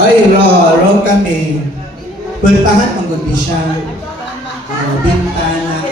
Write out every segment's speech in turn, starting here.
Ay, wrong kami. Pultahan manggundi siya. Bintana.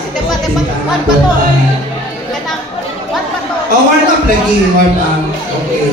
Oh, warm up lagi. Warm up. Okay.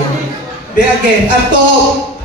Be again. Atop.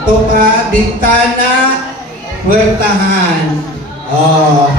Atop ha. Bintana. Pultahan. Oh.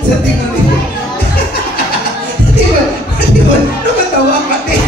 Sa tingin mo. Di ba? Nakatawa ka din.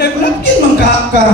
Nag-lapkin mangkaka.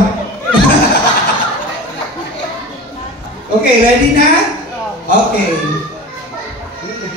Okay, ready na? Okay.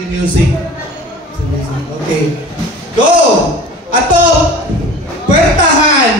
Music. Okay. Go! Atop! Puertahan!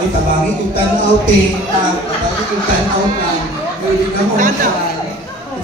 Ay, tabangin yung tanaw, tabangin yung tanaw ka. Hindi ka mo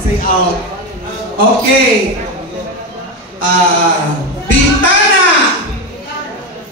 say out. Okay. Bintana!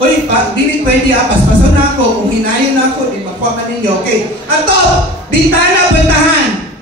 Uy, dili pwede paspaso na ako. Kung hinayin ako, di makuha ka ninyo. Okay. Atop! Bintana, puertahan!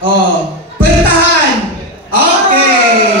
Oh, puertahan! Okay!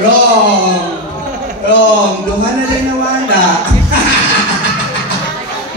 Wrong! Wrong! Duha na din nawala.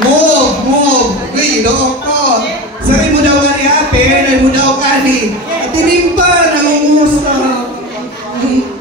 Move! Uy, doon ko. Sabi mo daw wari ape, mo daw kani. At tinimpa, nangumusta.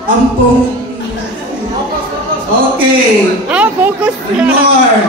Ampong. Okay. Focus. More.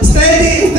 Steady.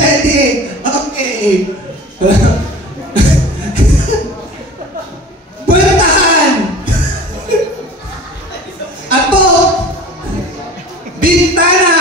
Okay. Puertahan. Atop. Bintana.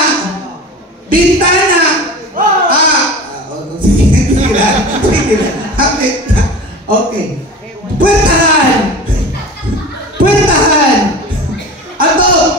Sige lang. Okay. Puertahan. Atop.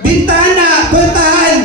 Bintana. Puertahan.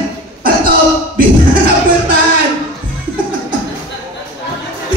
Atop. Bintana. Puertahan.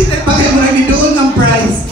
Bakit mo lang doon ng prize?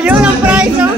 Doon ang prize, oh.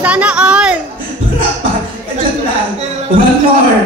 Sana all. Wala pa. Diyan lang. One more.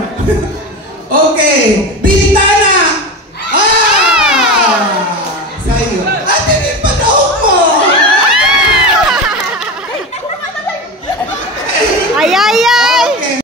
Okay. Bintana. Sa'yo. Ate, may panahon mo. Ay.